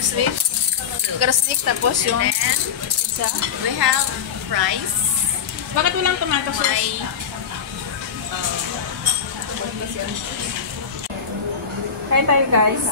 garlic. Garlic, tapos yung pizza. We have fries. Bakit walang tomato sauce? My Kain tayo guys.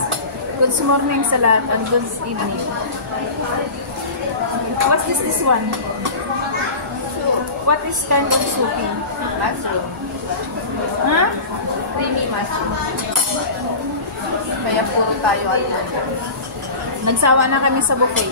Good morning sa lahat and good evening. What's this one? What is kind of soup? mushroom. Huh? Creamy mushroom. Kaya puro tayo Nagsawa na kami sa buffet.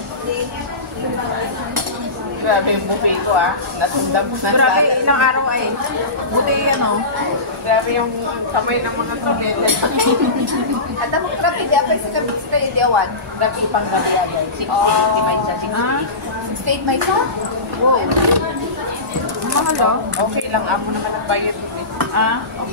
Grabe yung buffet ko Natundam na Grabe, ilang araw ay. Buti Grabe yung kamay ng mga trulit. At ako grabe, di apa isa kami sa tayo, di awan. Grabe ipang gabi agad. 680 may isa. 680 may isa? Wow. Mahal Okay lang, ako naman ang bayad.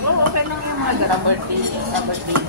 Okay lang yung mga Sa birthday.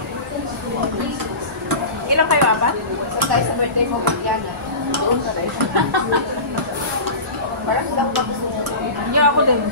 Ilang kayo, apat? So tayo sa birthday mo, Bagyana. Doon ka rin. Parang lang ba gusto mo? Hindi ako din.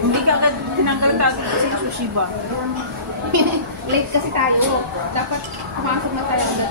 Hindi ka agad tinanggal ka agad kasi sushi ba? Late kasi tayo. Dapat pumasok na tayo agad.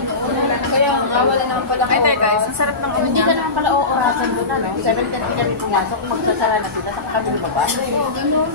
Kaya wala naman pala ko. Ay tayo guys, ang sarap ng Hindi ka naman pala orasan doon 7:30 kami pumasok, magsasara na sila sa kami baba. Oo, ganun.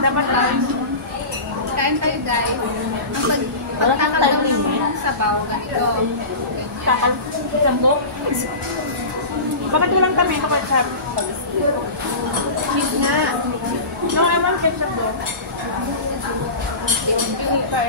Dapat lang. Kain tayo guys. Ang tayo ng sabaw, ganito. Sambo? Bakit walang kami ito ketchup? Cheese nga. No, I want ketchup do. Hindi pa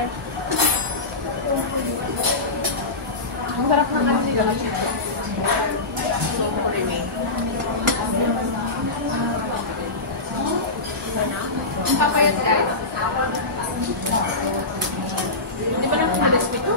Ang sarap ng ano nila. Ang papayat guys. Di ba lang crispy ito?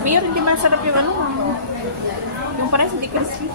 Mayor, hindi masarap yung yung parang hindi crispy.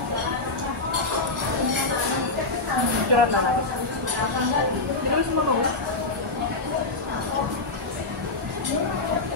Sarap na nga. Hindi naman sumabaw.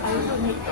Ayun po nito.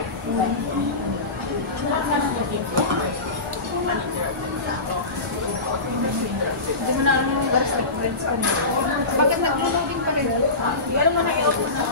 Hindi mo na garlic breads ka nito. Bakit nag-loading pa rin? Meron mo na i-open na.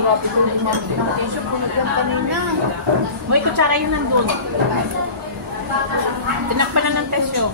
Grabe ko na yung tissue po kanina. May kutsara yun nandun. Tinakpan na ng tesyo.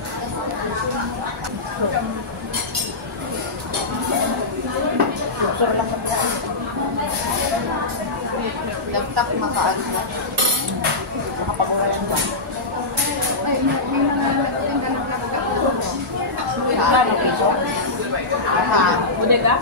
Sarap lang kami. Laptop makaano na. Nakapag-urayan ba? Ay, may mga yung ganun lang ka. Ano piso? Bodega?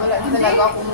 Wala na talaga akong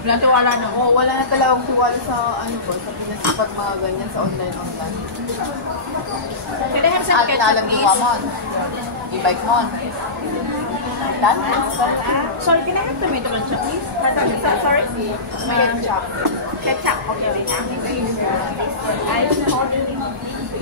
Wala na. wala na talaga akong tiwala sa sa pinasipag mga ganyan sa online. Can I have some At ketchup, naalam yung please? mamon. I-bike mo. Done? Sorry, can I have tomato ketchup, please? Sorry? Ketchup. Ketchup. Okay, wait.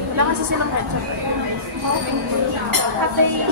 Wala kasi silang ketchup. Patay.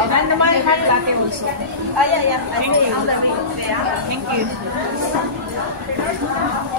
And naman, hot latte also. Yeah. Thank you. Thank you.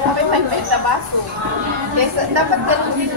Kapit may sa baso. Yes, dapat ganun din.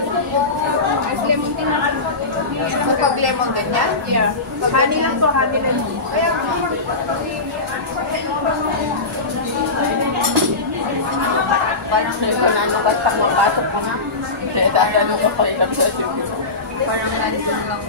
As lemon din na. Pag lemon ganyan? Yeah. Honey lang to, honey lang. Kaya parang hindi ko nanugat pag mapasok ko na. Kaya dadalo ko pa ilang sa siyo. Parang nandun lang.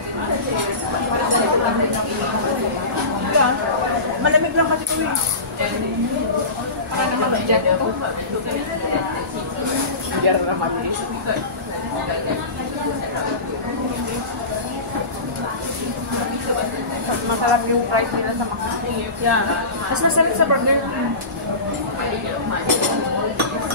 Yeah. Malamig lang kasi ko Parang naman mag-jet ko. Jar naman. Masarap yung fries nila sa makakasip. Yeah. Mas masarap sa burger.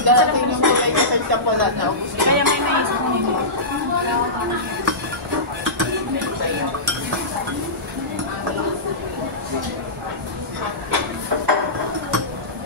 Dahil yung kulay sa chocolate na ako. Kaya may naisip mo nito.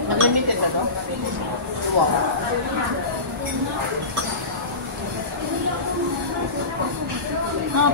Unlimited ano? Wow.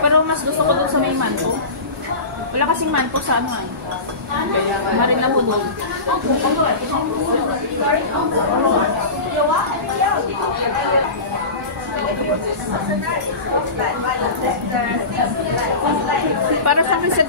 Pero mas gusto ko doon sa may manto. Wala kasing manto sa ano ay. Marin na po doon.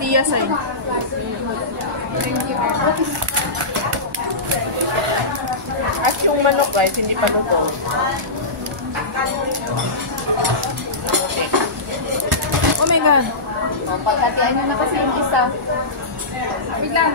tortillas eh. At yung manok guys, hindi pa luto. Oh my God. O, pagkatian nyo na kasi yung isa. Biglang.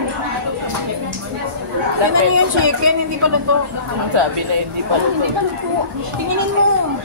Tingnan niyo yung chicken, hindi pa luto. Ang sabi na hindi pa luto. Hindi pa luto. Tinginin mo.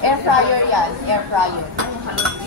Air fryer yan. Air fryer.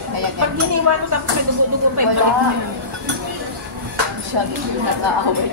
Kaya Pag hiniwa to tapos may dugo-dugo pa, wala. ibalik mo yun. Siya, nag-aaway.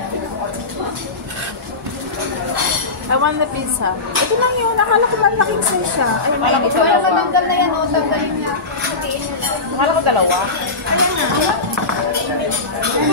I want the pizza. Ito lang yun. Akala ko malaking size siya. Ay, may Akala ko ito. wala mananggal na yan, o. Tanggalin niya. Hatiin niya na. Akala ko dalawa. Ano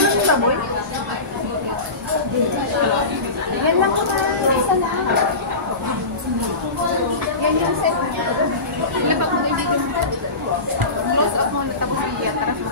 yung baboy? Yan lang ko na. Isa lang. Yan yung set niya. Ilabak mo yung video. Close up mo. Tapos i-atras mo.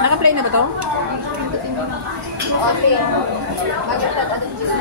Naka-play na ba to? Okay. Mag-atras adong dito.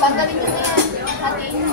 Tanggalin nyo na yan. Hatiin nyo.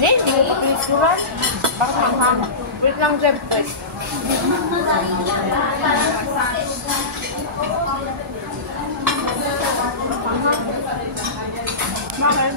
Hindi mo pa bakit manghang? Wait lang, Jeb. Bakit?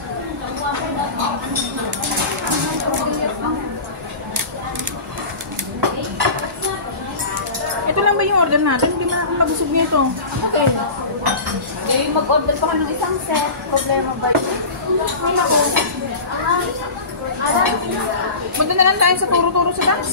Ito lang ba yung order natin? Hindi man ako mabusog nito. Okay. Eh, mag-order pa ka ng isang set. Problema ba yun? Ay, ako. Punta na lang tayo sa turo-turo sa taas.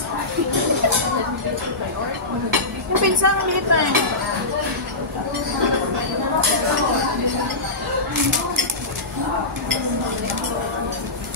Yung pizza, ang liit na eh.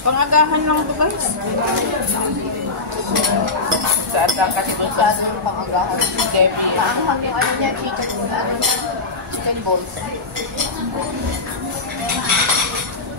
Pangagahan lang ito guys. Saan lang kasi doon sa ano pang-agahan? Kevin. Maanghang yung ano niya, chicken balls.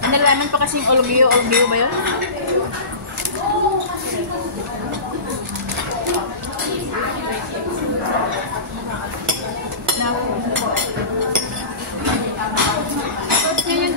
Nalaman pa kasing olgio ba yun? Na. Ngayon,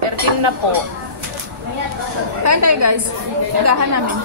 13 na po. kain tayo guys. Agahan namin.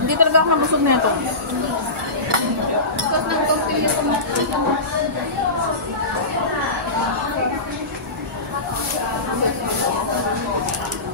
Hindi talaga ako nabusog na ito.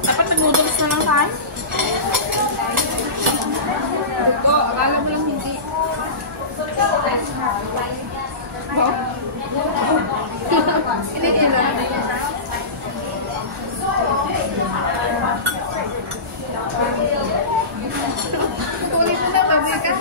Dapat nag-noodles na lang tayo. Buko, akala mo lang hindi. Oh. Hindi nila. Kulit mo na, babi ka.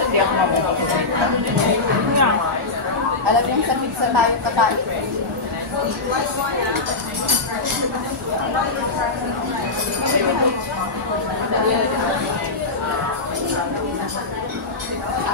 Hindi ako Yeah. alam yung sa pizza tayo kakain.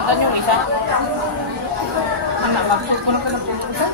Saan yung isa? Anak, bakit ko na ka ng pizza?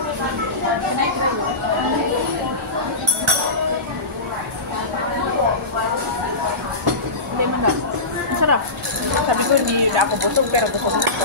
Hindi man lang. Masarap. Sabi ko, hindi na ako busog, pero busog na ako.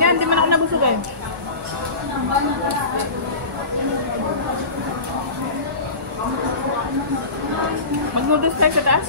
Yan, hindi man ako nabusog eh. Mag-noodles tayo sa taas.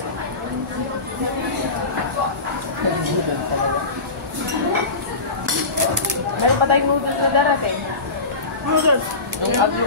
Meron pa tayong noodles na darating. Noodles. Yung agyo.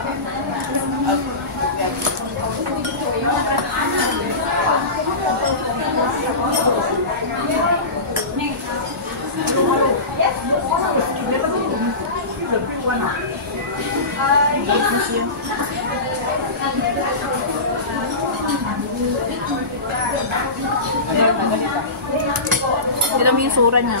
Tira mo yung sura niya.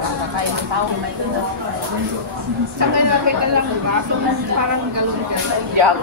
Kakain ng tao, may ito. Saka nakita lang ba? So, parang galon ka. Yag.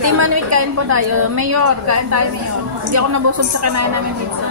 Team Manuit, kain po tayo. Mayor, kain tayo, Mayor. Hindi ako nabusog sa kanain namin pizza.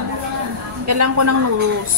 Kailangan ko ng noodles.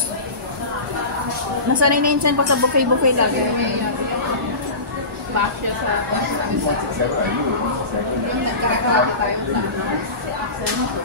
Nasanay na insan pa sa buffet-buffet lagi. Basya sa... Yung nagkakaroon tayo sa...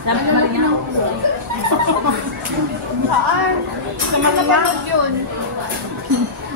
Sabi ko rin yan. Saan? Sa Marina. Nakapanood yun.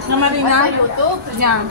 Sa Marina. Sa YouTube. Yan.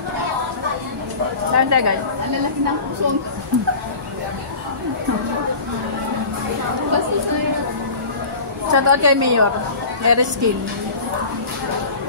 Saan tayo guys? Ang lalaki ng pusong. Bastos na yun. Shout out kay Mayor. Very skin.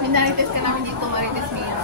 Minarites ka namin dito, Marites niya.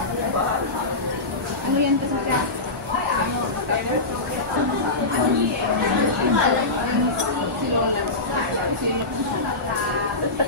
Ano yan kasi siya?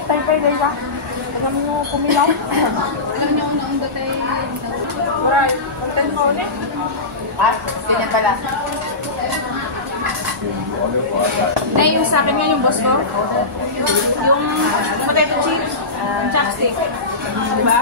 Tay-tay ka. Alam mo kumilaw. Alam niyo kung naunda tayo. Right. Content mo ulit. Ah, ganyan pala. Na yung sa akin nga yung boss ko. Yung potato chips. Chopstick. Diba?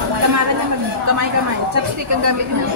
Kamara niya mag-kamay-kamay. Chopstick ang gamit niya.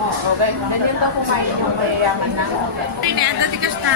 Okay. Ganyan daw kumain yung mayayaman na. Ay, na. Dati ka na.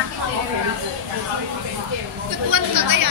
Kutuan ka kaya?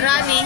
Rani.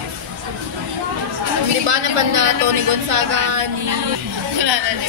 Di ba naman na Tony Gonzaga ni...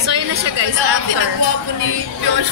So, yun na siya guys. Sa After. pinagawa po ni Piolo.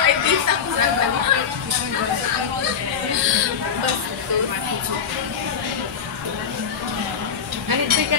Ay, bisa ko sa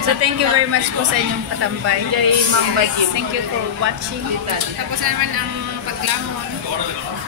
So, thank you very much po sa inyong patambay. Kay Ma'am Bajim. Thank you for watching. Tapos naman ang paglamon.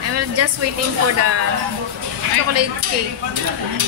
I will just waiting for the chocolate cake.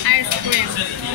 Ice cream.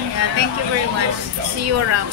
Yeah, thank you very much. See you around.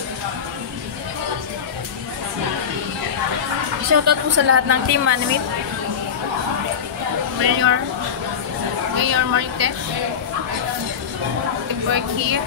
Shoutout po sa lahat ng Team Manimit. Mayor Marites. Work here.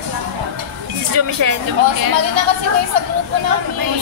Sis Jo Michelle. Oh, sumali na kasi kayo sa grupo namin.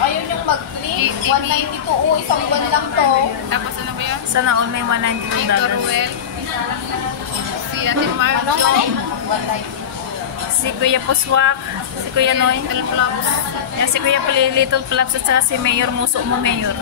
Ayun yung mag-click. 192. Oh, isang buwan lang to. Tapos ano ba yan? Sana all may Si $192. Coruel. Si Ate Ano Marjo. nga eh? 192. Si Kuya Puswak. Si Kuya Noy. Little Flops. Yan, si Kuya Little Flaps at saka si Mayor Muso mo Mayor.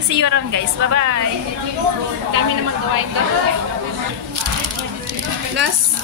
See you around guys. Bye-bye. Kami naman gawain ka. Gas.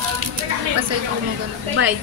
Pasay ko mo gano'n. Bye.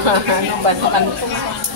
Ano ba naman ito?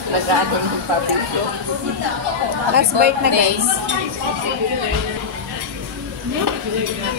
Nag-ano yung pabisyo. Last bite na guys.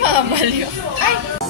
Mga baliw. Ay!